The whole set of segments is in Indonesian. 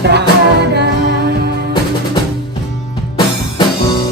tak ada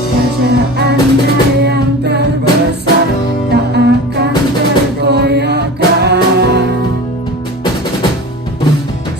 kerajaannya yang terbesar, tak akan tergoyahkan.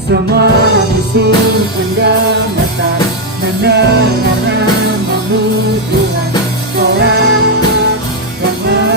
Semua musuh penggambatan mendengar namamu Tuhan, sorak kemenangan.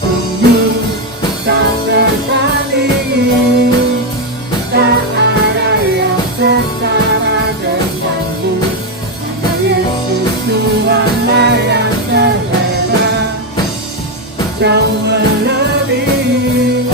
Sungguh tak tertandingi, tak ada yang setara denganmu. Hanya Yesus Tuhanlah yang terhebat, jauh melebihi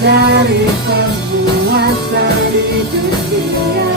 dari penguasa di dunia.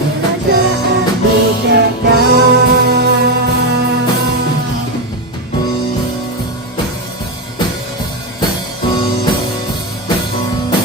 Kerajaanmu kekal.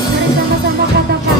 Mari sama-sama katakan,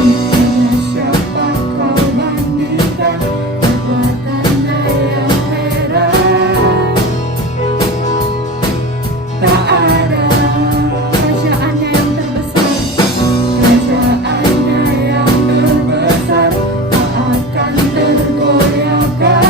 siapa kau bandingkan perbuatannya yang heran. Tak ada kerajaannya yang terbesar, kerajaannya yang terbesar, tak akan tergoyahkan.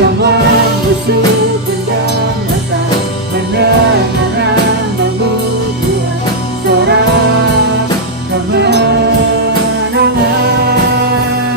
Semua musuh penggambatan mendengar namamu Tuhan, sorak kemenangan.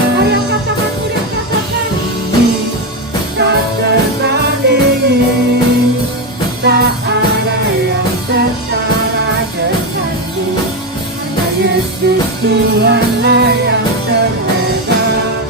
Ayo katakan, mulia katakan, tak tertandingi, tak ada yang setara denganmu. Hanya Yesus Tuhanlah yang terhebat,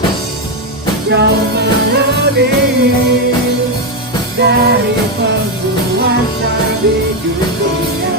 jauh melebihi dari penguasa di dunia.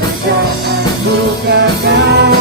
Kerajaanmu kekal.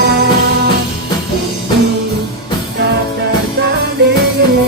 Sungguh tak tertandingi,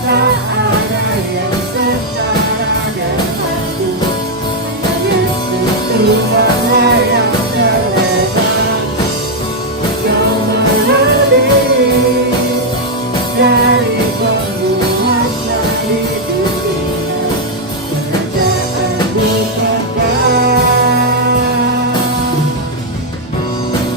tak ada yang setara denganmu. Hanya Yesus Tuhanlah yang terhebat, jauh melebihi dari penguasa di dunia. Kerajaanmu kekal.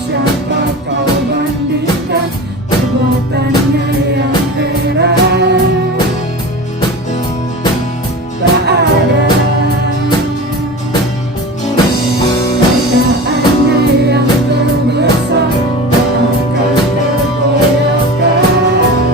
Siapa kau bandingkan perbuatannya yang heran. Tak ada kerajaannya yang terbesar, tak akan tergoyahkan.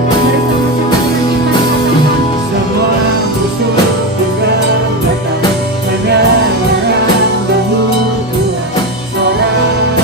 Mari sama-sama nyanyikan, katakan, semua musuh penggambatan mendengar namamu Tuhan, sorak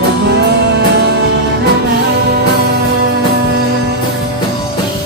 kemenangan.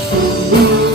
Sungguh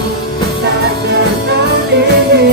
tak tertandingi,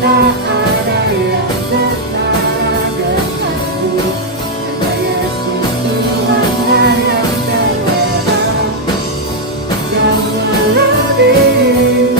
tak ada yang setara denganmu. Hanya Yesus Tuhanlah yang terhebat, jauh melebihi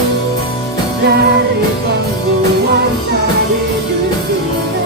dari penguasa di dunia.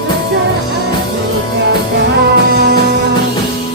Kerajaanmu kekal.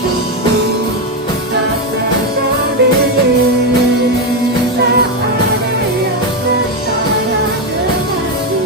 Sungguh tak tertandingi, tak ada yang setara denganmu.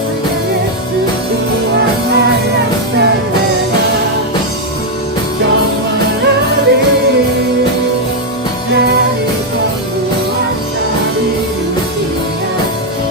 Hanya Yesus Tuhanlah yang terhebat, jauh melebihi dari penguasa di dunia.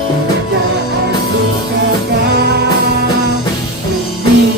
Kerajaanmu kekal. Sungguh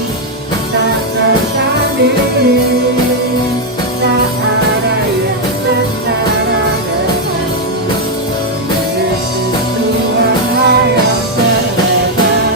tak tertandingi, tak ada yang setara denganmu. Yesus Tuhanlah yang terhebat,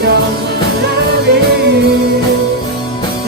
jauh melebihi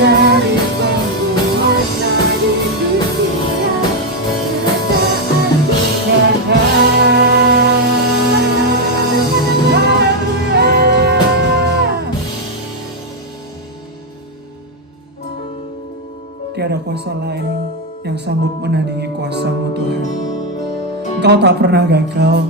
dari penguasa di dunia. Kerajaanmu kekal. Haleluya. Tiada kuasa lain yang sanggup menandingi kuasa-Mu Tuhan. Engkau tak pernah gagal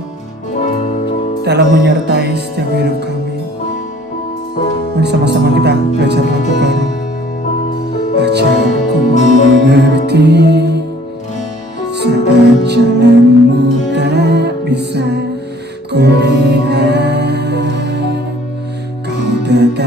dalam menyertai setiap hidup kami. Mari sama-sama kita belajar lagu baru. Ajarku mengerti segala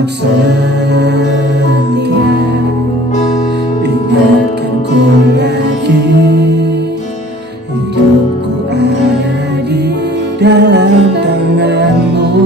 tetap setia. Ingatkanku lagi, hidupku ada di dalam tanganmu.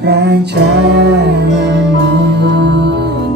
Rancanganmu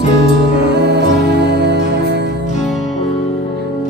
Tuhan,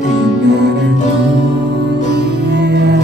indah dan mulia.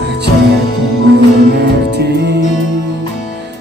Ajarku mengerti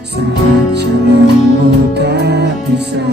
saat jalanmu tak bisa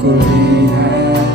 kulihat.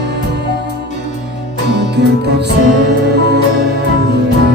Kau tetap setia.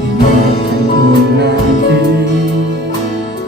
Ingatkanku lagi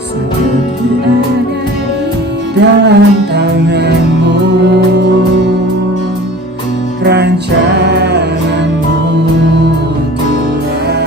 saat hidup dalam tanganmu. Rancanganmu Tuhan,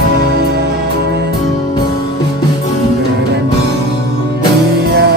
indah dan mulia.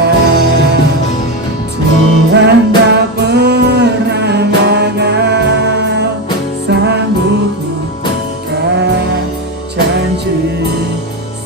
Tuhan tak pernah gagal, sanggup buktikan janji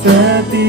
setiamu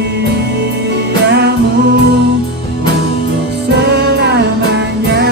untuk selamanya.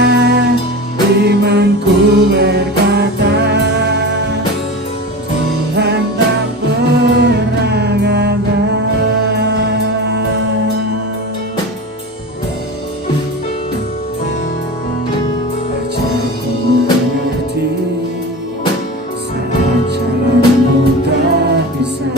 Imanku berkata, Tuhan tak pernah gagal. Ajarku mengerti saat jalanmu tak bisa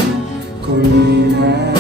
kulihat.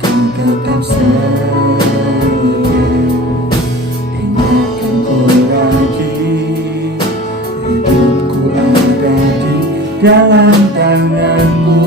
Kau tetap setia. Ingatkanku lagi, hidupku ada di dalam tanganmu.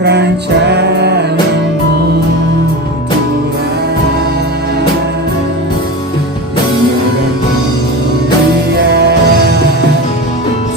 Rancanganmu Tuhan, indah dan mulia.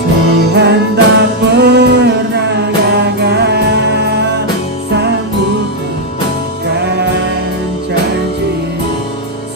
Tuhan tak pernah gagal, sanggup buktikan janji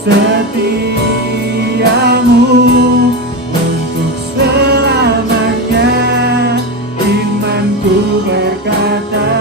setiamu untuk selamanya. Imanku berkata,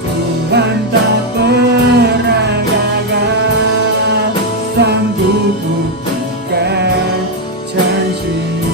Tuhan tak pernah gagal, sanggup buktikan janji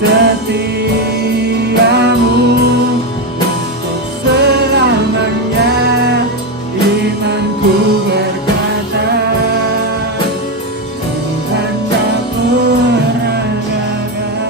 setiamu untuk selamanya. Imanku berkata, Tuhan tak pernah gagal.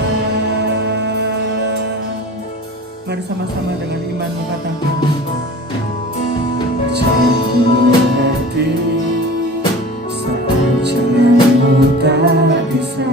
Mari sama-sama dengan imanmu katakan, ajarku mengerti saat jalanmu tak bisa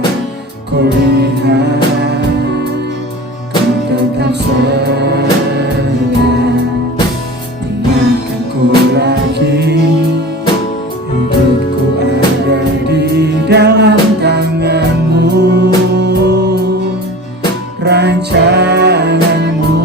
kulihat. Kau tetap setia. Ingatkanku lagi, hidupku ada di dalam tanganmu. Rancanganmu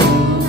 Tuhan,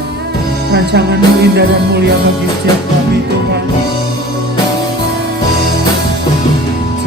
rancanganmu indah dan mulia bagi setiap kami Tuhan.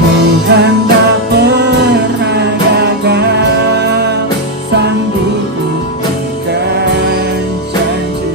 Tuhan tak pernah gagal, sanggup buktikan janji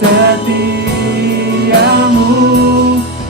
setiamu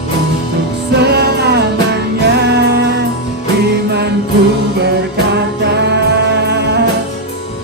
untuk selamanya. Imanku berkata,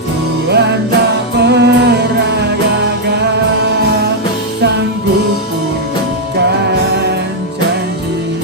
Tuhan tak pernah gagal, sanggup pulihkan janji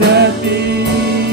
setiamu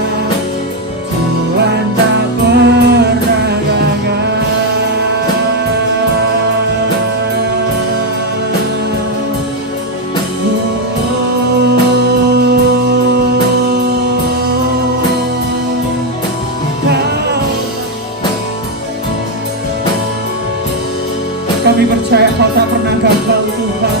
Kami percaya Kau tak pernah gagal Tuhan.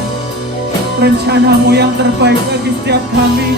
Rencana-Mu yang terbaik bagi setiap kami.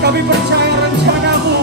Kami percaya rencana-Mu,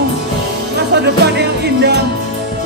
masa depan yang indah,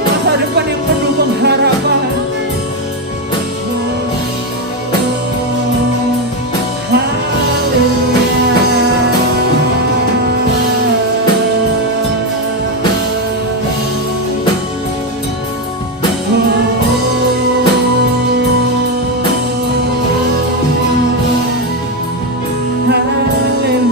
masa depan yang penuh pengharapan.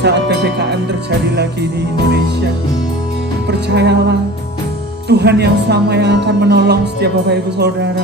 Saat PPKM terjadi lagi di Indonesia, percayalah Tuhan yang sama yang akan menolong setiap Bapak Ibu Saudara.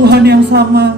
Tuhan yang sama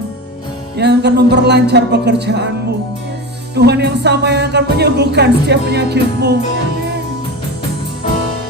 yang akan memperlancar pekerjaanmu. Tuhan yang sama yang akan menyembuhkan setiap penyakitmu.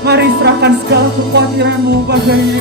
Mari serahkan segala kekhawatiranmu padanya.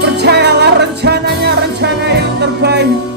Percayalah rencananya rencana yang terbaik.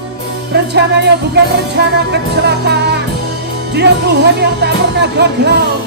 Rencananya bukan rencana kecelakaan. Dia Tuhan yang tak pernah gagal.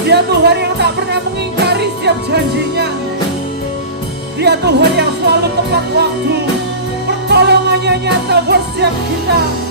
Dia Tuhan yang tak pernah mengingkari setiap janjinya. Dia Tuhan yang selalu tepat waktu. Pertolongannya nyata buat setiap kita.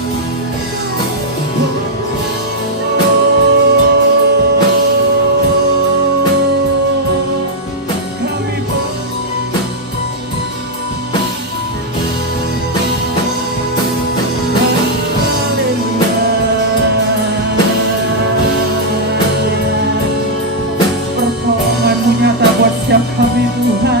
Setiap kami Tuhan,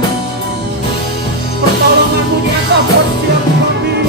pertolongan-Mu nyata buat setiap kami.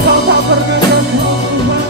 Kau tak pernah gagal Tuhan.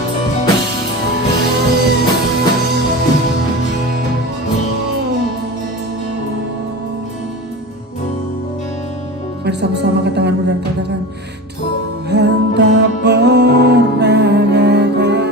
Mari sama-sama ke tanganmu dan katakan, Tuhan tak pernah gagal.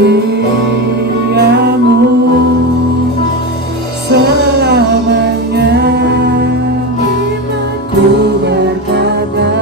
Setiamu selamanya, ku berkata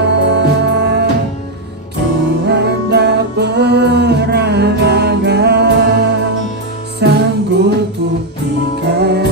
Tuhan tak pernah gagal, sanggup buktikan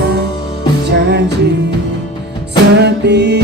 janji setiamu.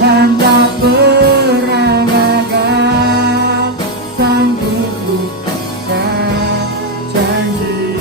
Tuhan tak pernah gagal, sanggup buktikan janji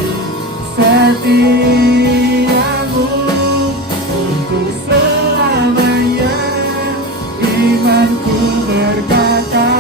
setiamu untuk selamanya. Imanku berkata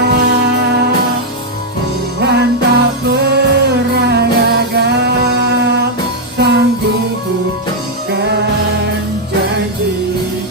Tuhan tak pernah gagal, sanggup buktikan janji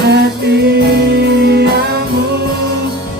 setiamu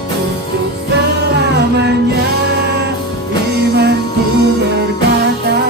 untuk selamanya. Imanku berkata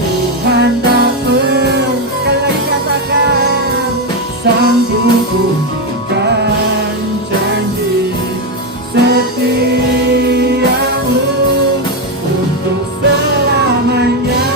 Tuhan tak pernah, sekali lagi katakan, sanggup buktikan janji setiamu untuk selamanya.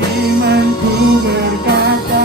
Imanku berkata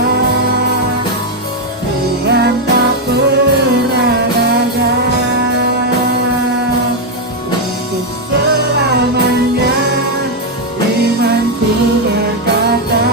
Tuhan tak pernah gagal untuk selamanya. Imanku berkata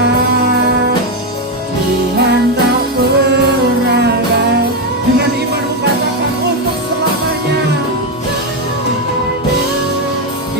Tuhan tak pernah gagal. Dengan imanmu katakan untuk selamanya.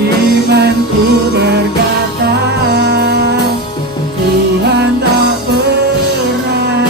Imanku berkata Tuhan tak pernah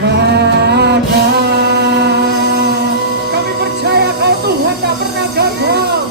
gagal. Kami percaya Kau Tuhan tak pernah gagal.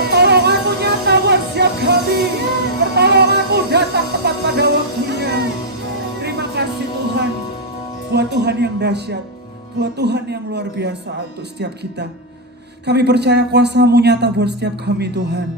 Pertolongan-Mu nyata buat setiap kami. Pertolongan-Mu datang tepat pada waktunya. Terima kasih Tuhan, buat Tuhan yang dahsyat, buat Tuhan yang luar biasa untuk setiap kita. Kami percaya kuasa-Mu nyata buat setiap kami Tuhan.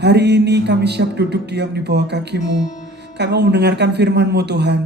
Hari ini kami siap duduk diam di bawah kaki-Mu. Kami mau mendengarkan firman-Mu Tuhan.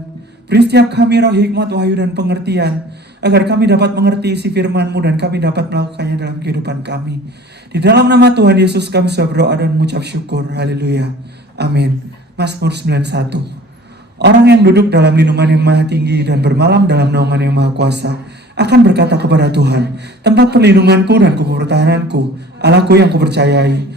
Beri setiap kami roh hikmat, wahyu, dan pengertian, agar kami dapat mengerti isi firman-Mu dan kami dapat melakukannya dalam kehidupan kami. Di dalam nama Tuhan Yesus kami sudah berdoa dan mengucap syukur. Haleluya. Amin. Mazmur 91. Orang yang duduk dalam lindungan yang maha tinggi dan bermalam dalam naungan yang maha kuasa akan berkata kepada Tuhan, tempat perlindunganku dan kubu pertahananku, Allahku yang kupercayai.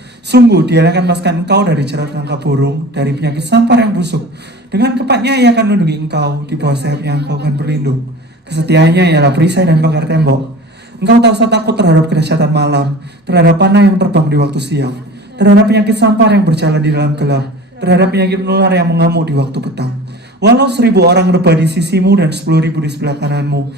Sungguh dia akan melepaskan engkau dari jerat tangkap burung, dari penyakit sampar yang busuk. Dengan kepatnya ia akan melindungi engkau, di bawah sayapnya engkau akan berlindung. Kesetiaannya ialah perisai dan pagar tembok. Engkau tak usah takut terhadap kedahsyatan malam, terhadap panah yang terbang di waktu siang, terhadap penyakit sampar yang berjalan di dalam gelap, terhadap penyakit menular yang mengamuk di waktu petang. Walau 1.000 orang rebah di sisimu dan 10.000 di sebelah kananmu,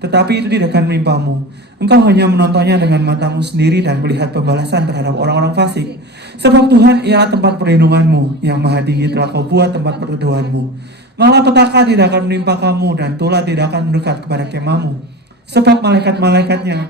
tetapi itu tidak akan menimpamu. Engkau hanya menontonnya dengan matamu sendiri dan melihat pembalasan terhadap orang-orang fasik. Sebab Tuhan ialah tempat perlindunganmu, yang maha tinggi telah kau buat tempat perteduhanmu. Malah petaka tidak akan menimpa kamu dan tulah tidak akan mendekat kepada kemahmu. Sebab malaikat-malaikatnya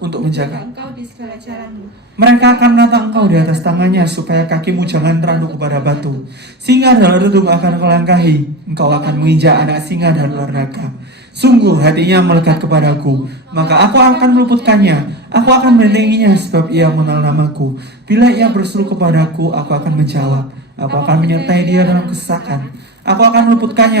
untuk menjaga engkau di segala jalanmu. Mereka akan menatang engkau di atas tangannya, supaya kakimu jangan teranduk kepada batu. Singa dan ular dedung akan kau langkahi, engkau akan menginjak anak singa dan ular naga. Sungguh hatinya melekat kepadaku, maka aku akan meluputkannya. Aku akan mendatanginya sebab ia mengenal namaku. Bila ia berseru kepadaku, aku akan menjawab. Aku akan menyertai dia dalam kesesakan. Aku akan meluputkannya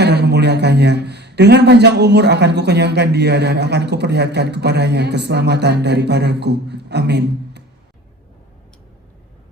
dan memuliakannya. Dengan panjang umur akan kukenyangkan dia dan akan kuperlihatkan kepadanya keselamatan daripadaku. Amin.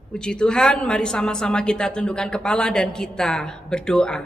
Puji Tuhan, mari sama-sama kita tundukkan kepala dan kita berdoa.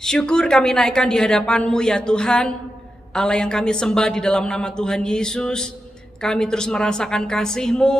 Syukur kami naikkan di hadapan-Mu ya Tuhan, Allah yang kami sembah di dalam nama Tuhan Yesus. Kami terus merasakan kasih-Mu,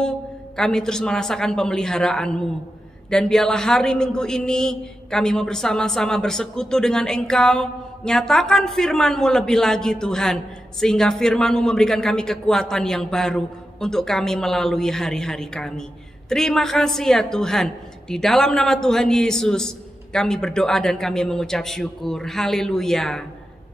kami terus merasakan pemeliharaan-Mu. Dan biarlah hari Minggu ini kami mau bersama-sama bersekutu dengan Engkau. Nyatakan firman-Mu lebih lagi Tuhan, sehingga firman-Mu memberikan kami kekuatan yang baru untuk kami melalui hari-hari kami. Terima kasih ya Tuhan. Di dalam nama Tuhan Yesus kami berdoa dan kami mengucap syukur. Haleluya.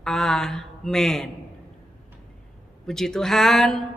Amin. Puji Tuhan.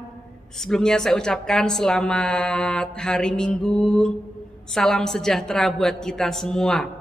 Sebelumnya saya ucapkan selamat hari Minggu. Salam sejahtera buat kita semua.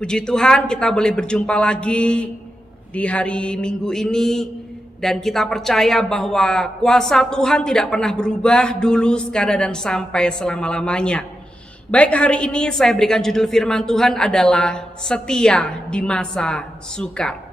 Puji Tuhan kita boleh berjumpa lagi di hari Minggu ini. Dan kita percaya bahwa kuasa Tuhan tidak pernah berubah dulu, sekarang, dan sampai selama-lamanya. Baik, hari ini saya berikan judul firman Tuhan adalah setia di masa sukar.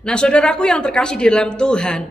Nah saudaraku yang terkasih di dalam Tuhan,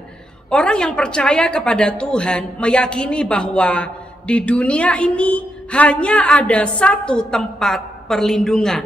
orang yang percaya kepada Tuhan meyakini bahwa di dunia ini hanya ada satu tempat perlindungan,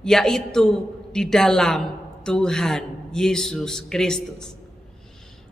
yaitu di dalam Tuhan Yesus Kristus.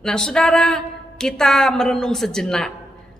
Nah saudara, kita merenung sejenak.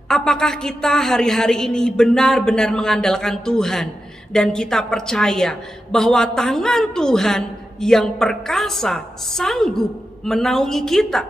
Apakah kita hari-hari ini benar-benar mengandalkan Tuhan dan kita percaya bahwa tangan Tuhan yang perkasa sanggup menaungi kita?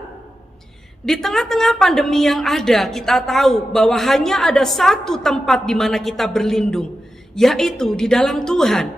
Di tengah-tengah pandemi yang ada, kita tahu bahwa hanya ada satu tempat di mana kita berlindung, yaitu di dalam Tuhan.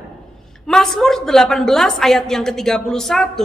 Mazmur 18 ayat yang ke-31,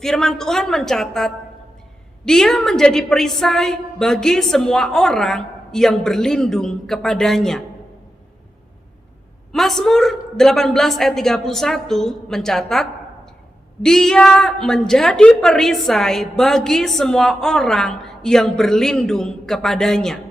firman Tuhan mencatat, Dia menjadi perisai bagi semua orang yang berlindung kepadanya. Mazmur 18 ayat 31 mencatat, Dia menjadi perisai bagi semua orang yang berlindung kepadanya.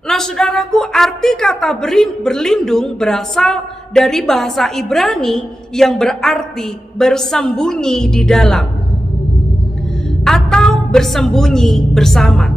Nah saudaraku, arti kata berlindung berasal dari bahasa Ibrani yang berarti bersembunyi di dalam atau bersembunyi bersama.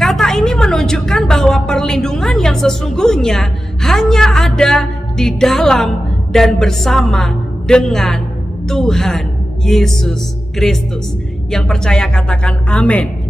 Kata ini menunjukkan bahwa perlindungan yang sesungguhnya hanya ada di dalam dan bersama dengan Tuhan Yesus Kristus. Yang percaya katakan amin.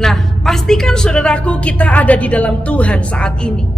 Nah, pastikan saudaraku kita ada di dalam Tuhan saat ini.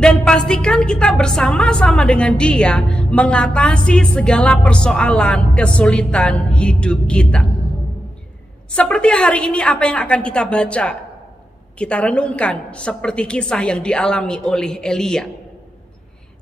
Dan pastikan kita bersama-sama dengan Dia mengatasi segala persoalan kesulitan hidup kita. Seperti hari ini apa yang akan kita baca? Kita renungkan seperti kisah yang dialami oleh Elia.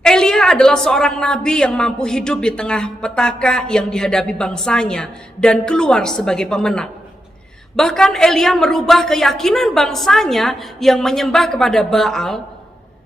Elia adalah seorang nabi yang mampu hidup di tengah petaka yang dihadapi bangsanya dan keluar sebagai pemenang. Bahkan Elia merubah keyakinan bangsanya yang menyembah kepada Baal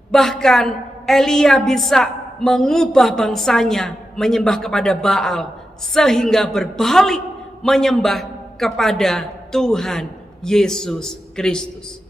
Bahkan Elia bisa mengubah bangsanya menyembah kepada Baal sehingga berbalik menyembah kepada Tuhan Yesus Kristus.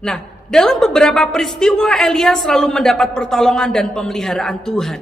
Nah, dalam beberapa peristiwa Elia selalu mendapat pertolongan dan pemeliharaan Tuhan.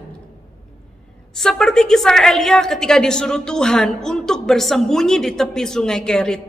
Seperti kisah Elia ketika disuruh Tuhan untuk bersembunyi di tepi sungai Kerit.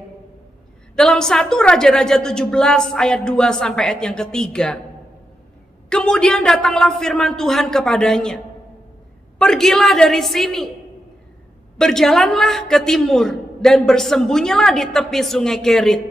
Dalam 1 Raja-Raja 17 ayat 2 sampai ayat yang ketiga. Kemudian datanglah firman Tuhan kepadanya. Pergilah dari sini. Berjalanlah ke timur dan bersembunyilah di tepi sungai Kerit.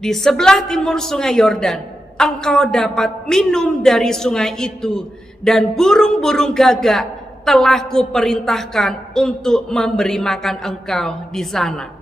Di sebelah timur sungai Yordan, engkau dapat minum dari sungai itu, dan burung-burung gagak telah kuperintahkan untuk memberi makan engkau di sana.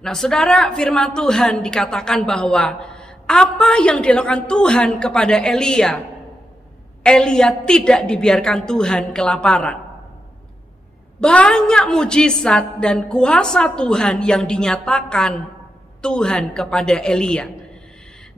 Nah, saudara, firman Tuhan dikatakan bahwa apa yang dilakukan Tuhan kepada Elia, Elia tidak dibiarkan Tuhan kelaparan. Banyak mujizat dan kuasa Tuhan yang dinyatakan Tuhan kepada Elia.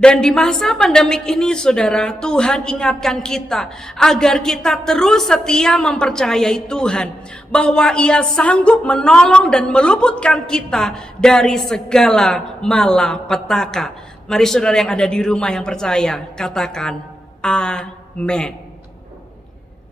Dan di masa pandemik ini, saudara, Tuhan ingatkan kita agar kita terus setia mempercayai Tuhan, bahwa Ia sanggup menolong dan meluputkan kita dari segala malapetaka. Mari saudara yang ada di rumah yang percaya, katakan amin.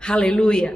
Haleluya.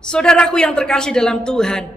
Saudaraku yang terkasih dalam Tuhan,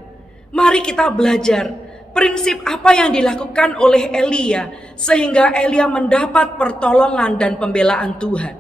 mari kita belajar prinsip apa yang dilakukan oleh Elia sehingga Elia mendapat pertolongan dan pembelaan Tuhan.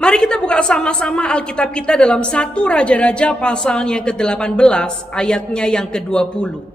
Mari kita buka sama-sama Alkitab kita dalam 1 Raja-Raja pasalnya ke-18 ayatnya yang ke-20.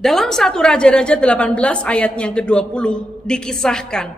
Dalam 1 Raja-Raja 18 ayat yang ke-20 dikisahkan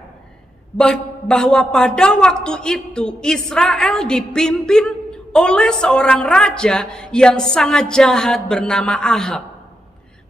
bahwa pada waktu itu Israel dipimpin oleh seorang raja yang sangat jahat bernama Ahab.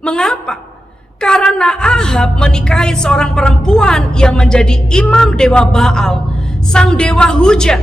Mengapa? Karena Ahab menikahi seorang perempuan yang menjadi imam dewa Baal, sang dewa hujan,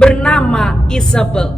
bernama Isabel.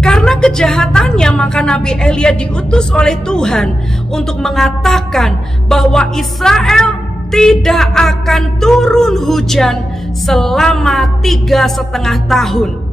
Karena kejahatannya, maka Nabi Elia diutus oleh Tuhan untuk mengatakan bahwa Israel tidak akan turun hujan selama 3,5 tahun.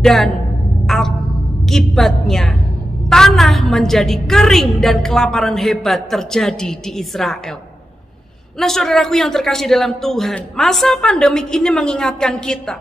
Dan akibatnya tanah menjadi kering dan kelaparan hebat terjadi di Israel. Nah, saudaraku yang terkasih dalam Tuhan, masa pandemik ini mengingatkan kita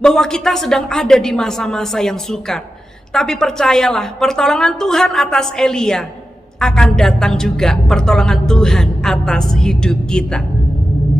bahwa kita sedang ada di masa-masa yang sukar. Tapi percayalah, pertolongan Tuhan atas Elia akan datang juga pertolongan Tuhan atas hidup kita.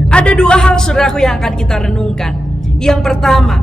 Ada 2 hal saudaraku yang akan kita renungkan. Yang pertama,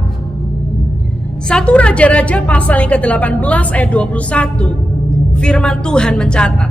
1 Raja-Raja pasal yang ke-18 ayat 21, firman Tuhan mencatat,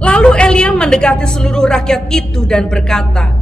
lalu Elia mendekati seluruh rakyat itu dan berkata,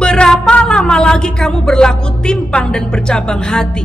berapa lama lagi kamu berlaku timpang dan bercabang hati?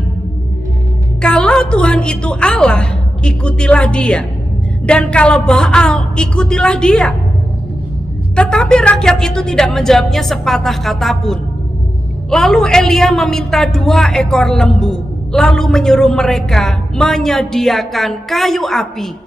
Kalau Tuhan itu Allah, ikutilah Dia, dan kalau Baal, ikutilah dia. Tetapi rakyat itu tidak menjawabnya sepatah kata pun. Lalu Elia meminta 2 ekor lembu, lalu menyuruh mereka menyediakan kayu api,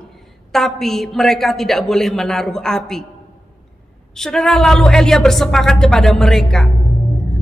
tapi mereka tidak boleh menaruh api. Saudara, lalu Elia bersepakat kepada mereka.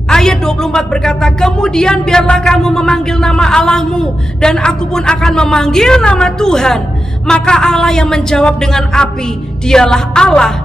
Ayat 24 berkata, kemudian biarlah kamu memanggil nama Allahmu, dan aku pun akan memanggil nama Tuhan. Maka Allah yang menjawab dengan api, dialah Allah,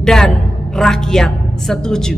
dan rakyat setuju.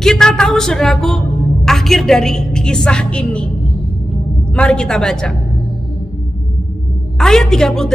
Kita tahu, saudaraku, akhir dari kisah ini. Mari kita baca ayat 38.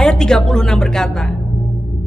Ayat 36 berkata,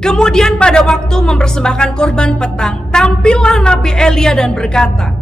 kemudian pada waktu mempersembahkan korban petang, tampillah Nabi Elia dan berkata,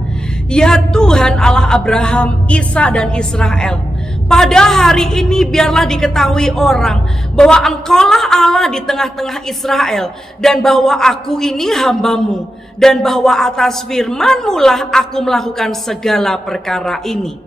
ya Tuhan Allah Abraham, Isa dan Israel, pada hari ini biarlah diketahui orang bahwa Engkaulah Allah di tengah-tengah Israel, dan bahwa aku ini hamba-Mu, dan bahwa atas firman-Mu lah aku melakukan segala perkara ini.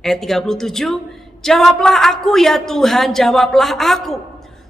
Ayat 37, jawablah aku ya Tuhan, jawablah aku,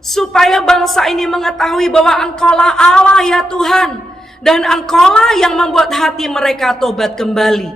supaya bangsa ini mengetahui bahwa Engkaulah Allah ya Tuhan, dan Engkaulah yang membuat hati mereka tobat kembali.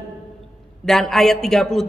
Dan ayat 38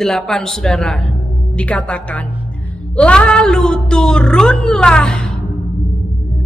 saudara, dikatakan, lalu turunlah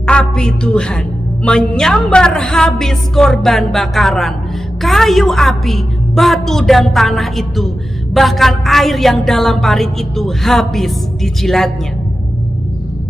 api Tuhan menyambar habis korban bakaran, kayu api, batu dan tanah itu, bahkan air yang dalam parit itu habis dijilatnya.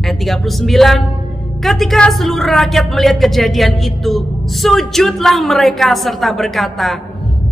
Ayat 39, ketika seluruh rakyat melihat kejadian itu, sujudlah mereka serta berkata,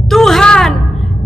Tuhan,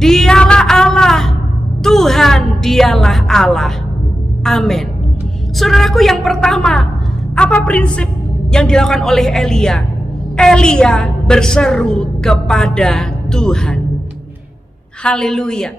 dialah Allah, Tuhan, dialah Allah. Amin. Saudaraku, yang pertama, apa prinsip yang dilakukan oleh Elia? Elia berseru kepada Tuhan. Haleluya.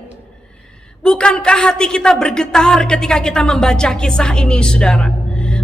Bukankah hati kita bergetar ketika kita membaca kisah ini, saudara?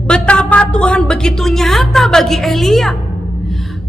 Betapa Tuhan begitu nyata bagi Elia.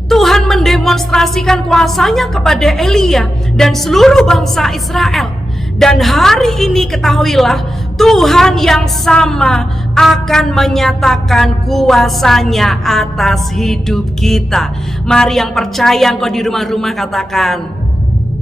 Tuhan mendemonstrasikan kuasanya kepada Elia dan seluruh bangsa Israel. Dan hari ini ketahuilah, Tuhan yang sama akan menyatakan kuasanya atas hidup kita. Mari yang percaya engkau di rumah-rumah katakan,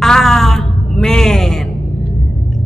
amin.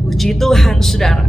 Puji Tuhan, saudara.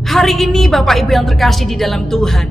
Hari ini Bapak Ibu yang terkasih di dalam Tuhan,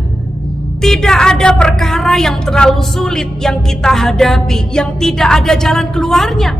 tidak ada perkara yang terlalu sulit yang kita hadapi, yang tidak ada jalan keluarnya.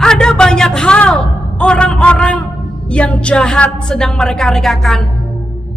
Ada banyak hal orang-orang yang jahat sedang mereka rekakan,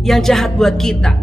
yang jahat buat kita.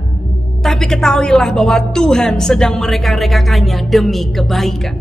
Tapi ketahuilah bahwa Tuhan sedang mereka rekakannya demi kebaikan.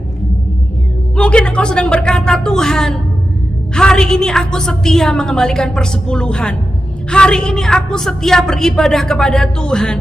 Mungkin engkau sedang berkata, Tuhan, hari ini aku setia mengembalikan persepuluhan. Hari ini aku setia beribadah kepada Tuhan.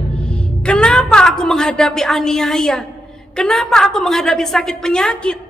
Kenapa aku menghadapi aniaya? Kenapa aku menghadapi sakit penyakit?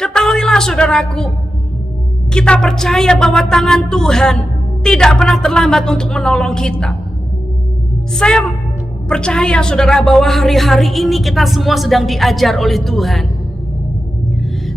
Ketahuilah saudaraku, kita percaya bahwa tangan Tuhan tidak pernah terlambat untuk menolong kita. Saya percaya saudara bahwa hari-hari ini kita semua sedang diajar oleh Tuhan.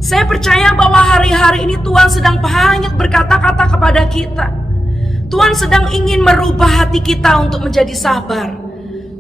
Saya percaya bahwa hari-hari ini Tuhan sedang banyak berkata-kata kepada kita. Tuhan sedang ingin merubah hati kita untuk menjadi sabar.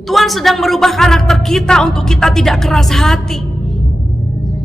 Tuhan sedang merubah karakter kita untuk kita tidak keras hati.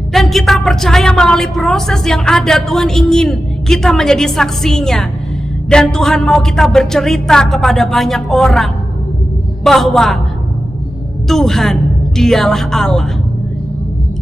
Dan kita percaya melalui proses yang ada, Tuhan ingin kita menjadi saksinya. Dan Tuhan mau kita bercerita kepada banyak orang bahwa Tuhan dialah Allah.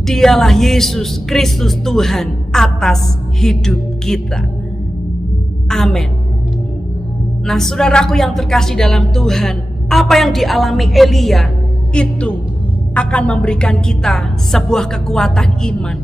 Dialah Yesus Kristus Tuhan atas hidup kita. Amin. Nah, saudaraku yang terkasih dalam Tuhan, apa yang dialami Elia itu akan memberikan kita sebuah kekuatan iman,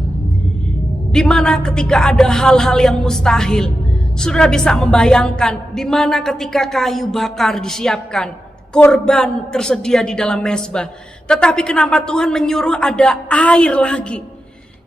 di mana ketika ada hal-hal yang mustahil, saudara bisa membayangkan di mana ketika kayu bakar disiapkan, korban tersedia di dalam mezbah, tetapi kenapa Tuhan menyuruh ada air lagi?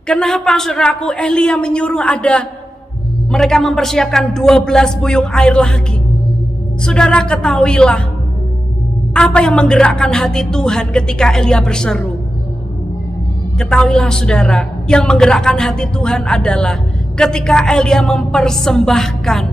Kenapa saudaraku Elia menyuruh mereka mempersiapkan 12 buyung air lagi? Saudara, ketahuilah apa yang menggerakkan hati Tuhan ketika Elia berseru. Ketahuilah saudara, yang menggerakkan hati Tuhan adalah ketika Elia mempersembahkan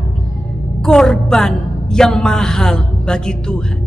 korban yang mahal bagi Tuhan.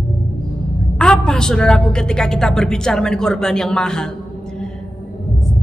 Apa saudaraku ketika kita berbicara mengenai korban yang mahal?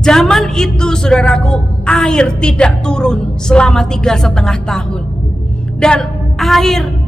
Zaman itu saudaraku, air tidak turun selama 3,5 tahun. Dan air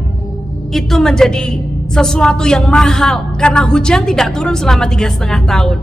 itu menjadi sesuatu yang mahal karena hujan tidak turun selama 3,5 tahun.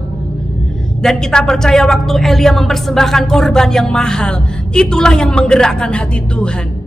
Dan kita percaya waktu Elia mempersembahkan korban yang mahal, itulah yang menggerakkan hati Tuhan.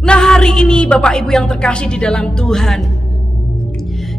Nah, hari ini Bapak Ibu yang terkasih di dalam Tuhan,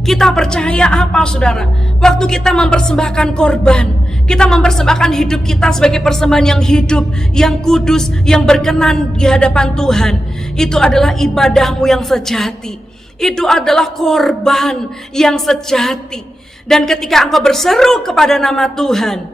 kita percaya apa saudara? Waktu kita mempersembahkan korban, kita mempersembahkan hidup kita sebagai persembahan yang hidup, yang kudus, yang berkenan di hadapan Tuhan, itu adalah ibadahmu yang sejati. Itu adalah korban yang sejati. Dan ketika engkau berseru kepada nama Tuhan,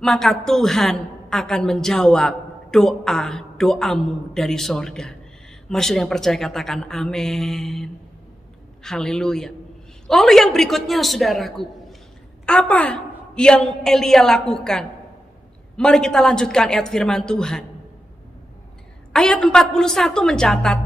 maka Tuhan akan menjawab doa-doamu dari sorga. Maksud yang percaya katakan amin. Haleluya. Lalu yang berikutnya saudaraku, apa yang Elia lakukan? Mari kita lanjutkan ayat firman Tuhan. Ayat 41 mencatat,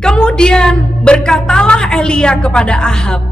kemudian berkatalah Elia kepada Ahab,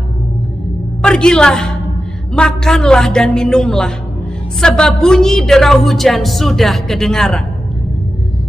pergilah, makanlah dan minumlah, sebab bunyi derau hujan sudah kedengaran.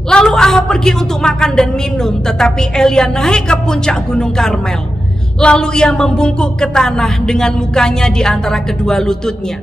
Lalu Ahab pergi untuk makan dan minum, tetapi Elia naik ke puncak gunung Karmel. Lalu ia membungkuk ke tanah dengan mukanya di antara kedua lututnya.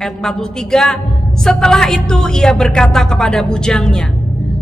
Ayat 43, setelah itu ia berkata kepada bujangnya,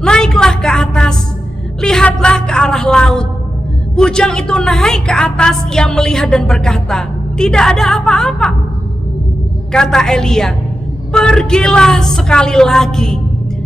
naiklah ke atas, lihatlah ke arah laut. Bujang itu naik ke atas, ia melihat dan berkata, tidak ada apa-apa. Kata Elia, pergilah sekali lagi,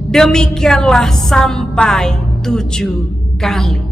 demikianlah sampai 7 kali.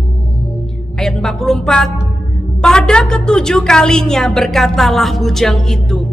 Ayat 44, pada ketujuh kalinya berkatalah bujang itu,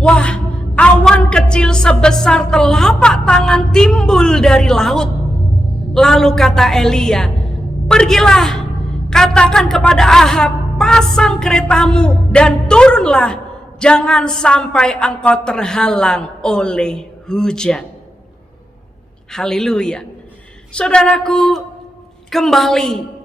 wah, awan kecil sebesar telapak tangan timbul dari laut. Lalu kata Elia, pergilah, katakan kepada Ahab, pasang keretamu dan turunlah, jangan sampai engkau terhalang oleh hujan. Haleluya. Saudaraku, kembali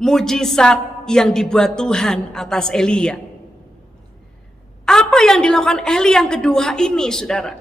mujizat yang dibuat Tuhan atas Elia. Apa yang dilakukan Elia yang kedua ini, saudara?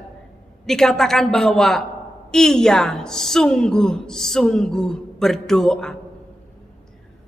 Dikatakan bahwa ia sungguh-sungguh berdoa.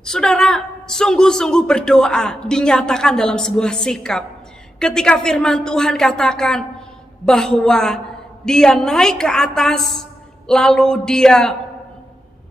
Saudara, sungguh-sungguh berdoa dinyatakan dalam sebuah sikap. Ketika firman Tuhan katakan bahwa dia naik ke atas, lalu dia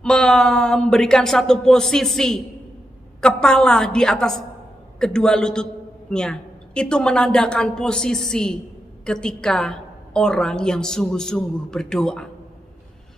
memberikan satu posisi kepala di atas kedua lututnya. Itu menandakan posisi ketika orang yang sungguh-sungguh berdoa.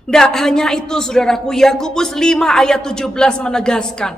Tidak hanya itu, saudaraku, Yakobus 5 ayat 17 menegaskan,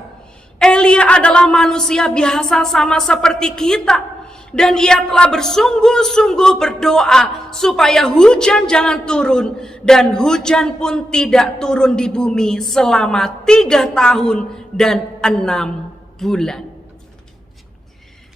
Elia adalah manusia biasa sama seperti kita, dan ia telah bersungguh-sungguh berdoa supaya hujan jangan turun, dan hujan pun tidak turun di bumi selama 3 tahun dan 6 bulan.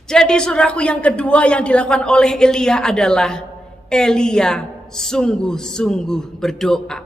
Jadi saudaraku, yang kedua yang dilakukan oleh Elia adalah Elia sungguh-sungguh berdoa.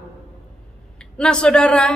Nah saudara,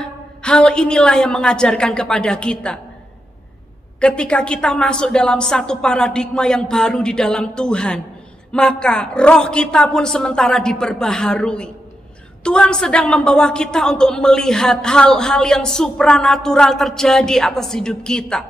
hal inilah yang mengajarkan kepada kita. Ketika kita masuk dalam satu paradigma yang baru di dalam Tuhan, maka roh kita pun sementara diperbaharui. Tuhan sedang membawa kita untuk melihat hal-hal yang supranatural terjadi atas hidup kita.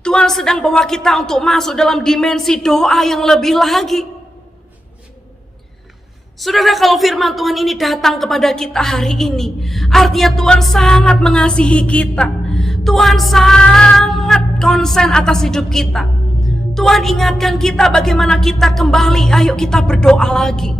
Tuhan sedang bawa kita untuk masuk dalam dimensi doa yang lebih lagi. Saudara, kalau firman Tuhan ini datang kepada kita hari ini, artinya Tuhan sangat mengasihi kita. Tuhan sangat konsen atas hidup kita. Tuhan ingatkan kita bagaimana kita kembali, ayo kita berdoa lagi.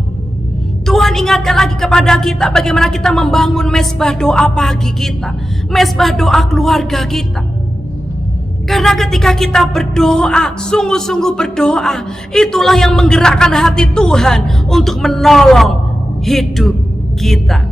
Tuhan ingatkan lagi kepada kita bagaimana kita membangun mesbah doa pagi kita, mesbah doa keluarga kita. Karena ketika kita berdoa, sungguh-sungguh berdoa, itulah yang menggerakkan hati Tuhan untuk menolong hidup kita.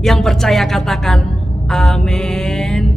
Yang percaya katakan amin.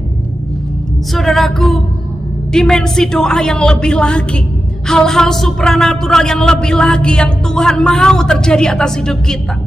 Saudaraku, dimensi doa yang lebih lagi, hal-hal supranatural yang lebih lagi yang Tuhan mau terjadi atas hidup kita.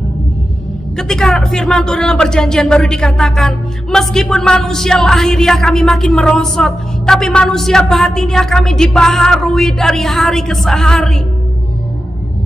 Ketika firman Tuhan dalam perjanjian baru dikatakan, meskipun manusia lahiriah kami makin merosot, tapi manusia batiniah kami dibaharui dari hari ke hari.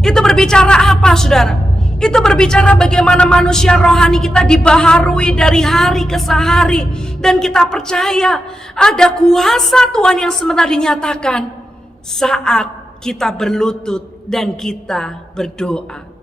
Itu berbicara apa, saudara? Itu berbicara bagaimana manusia rohani kita dibaharui dari hari ke hari. Dan kita percaya ada kuasa Tuhan yang sebentar dinyatakan saat kita berlutut dan kita berdoa.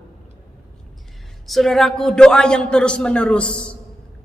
Saudaraku, doa yang terus menerus,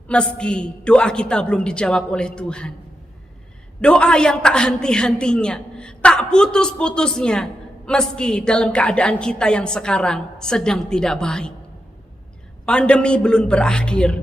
meski doa kita belum dijawab oleh Tuhan. Doa yang tak henti-hentinya, tak putus-putusnya, meski dalam keadaan kita yang sekarang sedang tidak baik. Pandemi belum berakhir,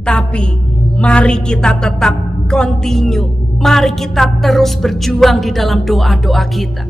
tapi mari kita tetap continue. Mari kita terus berjuang di dalam doa-doa kita.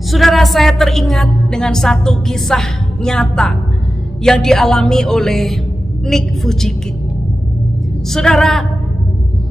Saudara, saya teringat dengan satu kisah nyata yang dialami oleh Nick Fujiki. Saudara,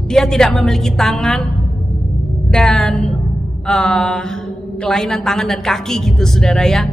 dia tidak memiliki tangan dan kelainan tangan dan kaki gitu, saudara ya.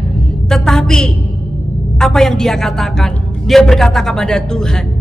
Tetapi apa yang dia katakan? Dia berkata kepada Tuhan,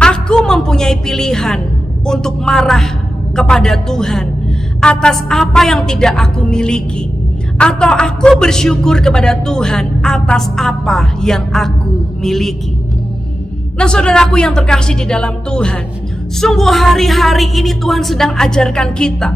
aku mempunyai pilihan untuk marah kepada Tuhan atas apa yang tidak aku miliki, atau aku bersyukur kepada Tuhan atas apa yang aku miliki. Nah saudaraku yang terkasih di dalam Tuhan, sungguh hari-hari ini Tuhan sedang ajarkan kita.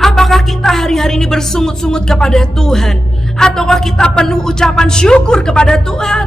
Apakah kita hari-hari ini bersungut-sungut kepada Tuhan, ataukah kita penuh ucapan syukur kepada Tuhan?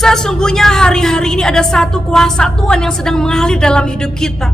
Sesungguhnya hari-hari ini ada satu kuasa Tuhan yang sedang mengalir dalam hidup kita.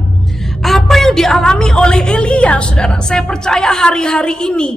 Apa yang dialami oleh Elia, saudara, saya percaya hari-hari ini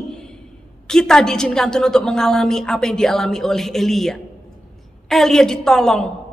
kita diizinkan Tuhan untuk mengalami apa yang dialami oleh Elia. Elia ditolong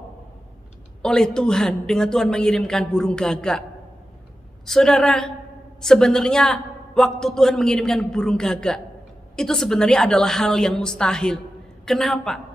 oleh Tuhan dengan Tuhan mengirimkan burung gagak. Saudara, sebenarnya waktu Tuhan mengirimkan burung gagak, itu sebenarnya adalah hal yang mustahil. Kenapa?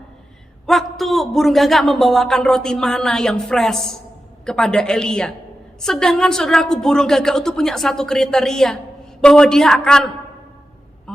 Waktu burung gagak membawakan roti mana yang fresh kepada Elia, sedangkan saudaraku, burung gagak itu punya satu kriteria, bahwa dia akan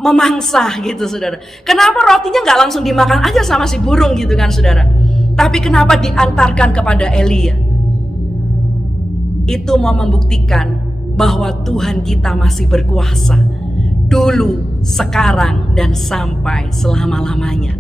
memangsa gitu, saudara. Kenapa rotinya nggak langsung dimakan aja sama si burung gitu kan, saudara? Tapi kenapa diantarkan kepada Elia? Itu mau membuktikan bahwa Tuhan kita masih berkuasa. Dulu, sekarang, dan sampai selama-lamanya.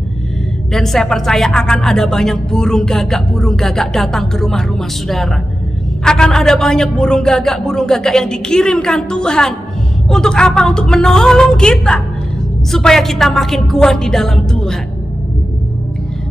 Dan saya percaya akan ada banyak burung gagak datang ke rumah-rumah saudara. Akan ada banyak burung gagak yang dikirimkan Tuhan. Untuk apa? Untuk menolong kita, supaya kita makin kuat di dalam Tuhan.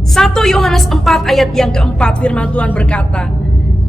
1 Yohanes 4 ayat yang keempat, firman Tuhan berkata,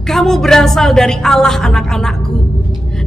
"Kamu berasal dari Allah, anak-anakku,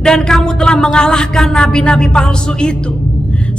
dan kamu telah mengalahkan nabi-nabi palsu itu.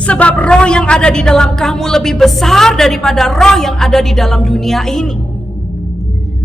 Sebab roh yang ada di dalam kamu lebih besar daripada roh yang ada di dalam dunia ini."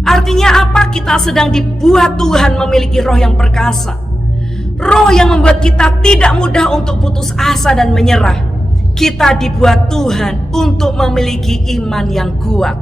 Artinya apa? Kita sedang dibuat Tuhan memiliki roh yang perkasa. Roh yang membuat kita tidak mudah untuk putus asa dan menyerah. Kita dibuat Tuhan untuk memiliki iman yang kuat.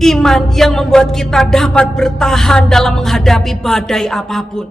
Iman yang membuat kita dapat bertahan dalam menghadapi badai apapun.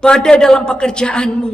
Badai dalam pekerjaanmu,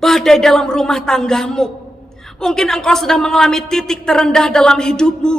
badai dalam rumah tanggamu. Mungkin engkau sedang mengalami titik terendah dalam hidupmu.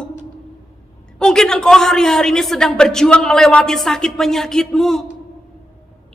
Mungkin engkau hari-hari ini sedang berjuang melewati sakit penyakitmu.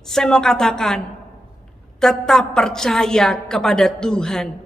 Saya mau katakan, tetap percaya kepada Tuhan.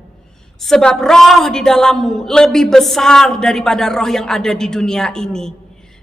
Sebab roh di dalammu lebih besar daripada roh yang ada di dunia ini.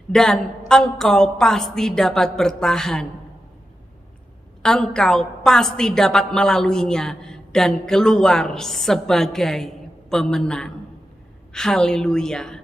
Dan engkau pasti dapat bertahan. Engkau pasti dapat melaluinya dan keluar sebagai pemenang. Haleluya.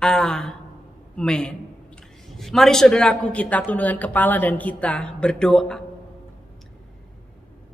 Amin. Mari saudaraku, kita tundukkan kepala dan kita berdoa.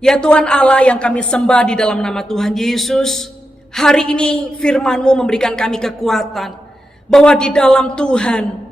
Ya Tuhan Allah yang kami sembah di dalam nama Tuhan Yesus, hari ini firman-Mu memberikan kami kekuatan bahwa di dalam Tuhan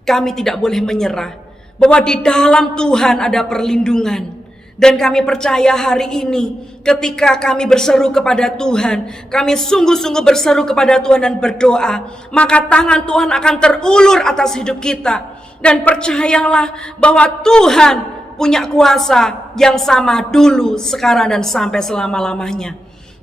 kami tidak boleh menyerah, bahwa di dalam Tuhan ada perlindungan. Dan kami percaya hari ini ketika kami berseru kepada Tuhan, kami sungguh-sungguh berseru kepada Tuhan dan berdoa, maka tangan Tuhan akan terulur atas hidup kita. Dan percayalah bahwa Tuhan punya kuasa yang sama dulu, sekarang, dan sampai selama-lamanya.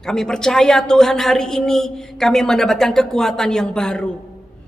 Kami percaya Tuhan hari ini kami mendapatkan kekuatan yang baru.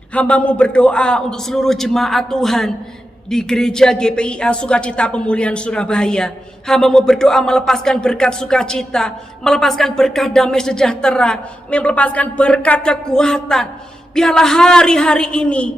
Hamba-Mu berdoa untuk seluruh jemaat Tuhan di gereja GPIA Sukacita Pemulihan Surabaya. Hamba-Mu berdoa melepaskan berkat sukacita, melepaskan berkat damai sejahtera, melepaskan berkat kekuatan. Biarlah hari-hari ini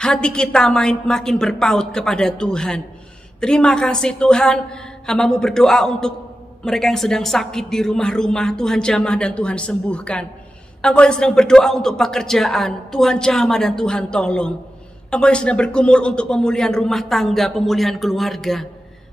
hati kita makin berpaut kepada Tuhan. Terima kasih Tuhan. Hamba-Mu berdoa untuk mereka yang sedang sakit di rumah-rumah, Tuhan jamah dan Tuhan sembuhkan. Engkau yang sedang berdoa untuk pekerjaan, Tuhan jamah dan Tuhan tolong. Engkau yang sedang bergumul untuk pemulihan rumah tangga, pemulihan keluarga,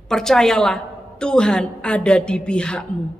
percayalah Tuhan ada di pihak-Mu.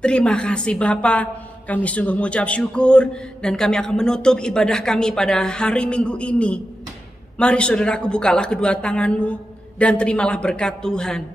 Terima kasih Bapa, kami sungguh mengucap syukur dan kami akan menutup ibadah kami pada hari Minggu ini. Mari saudaraku, bukalah kedua tangan-Mu dan terimalah berkat Tuhan.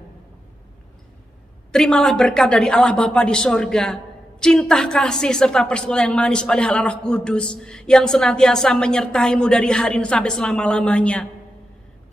Terimalah berkat dari Allah Bapa di sorga, cinta kasih serta persekutuan yang manis oleh Allah Roh Kudus yang senantiasa menyertai-Mu dari hari ini sampai selama-lamanya.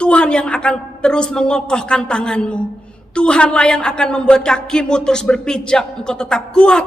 Tuhan yang akan terus mengokohkan tangan-Mu. Tuhanlah yang akan membuat kaki-Mu terus berpijak, Engkau tetap kuat.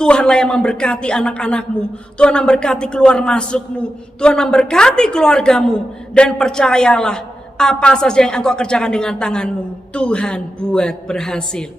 Tuhanlah yang memberkati anak-anak-Mu. Tuhan memberkati keluar masuk-Mu. Tuhan memberkati keluarga-Mu. Dan percayalah, apa saja yang Engkau kerjakan dengan tangan-Mu, Tuhan buat berhasil.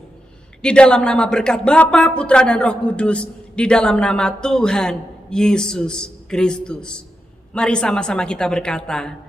Di dalam nama berkat Bapa, Putra dan Roh Kudus, di dalam nama Tuhan Yesus Kristus. Mari sama-sama kita berkata,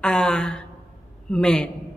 amin.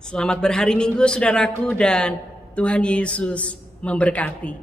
Selamat berhari Minggu saudaraku, dan Tuhan Yesus memberkati.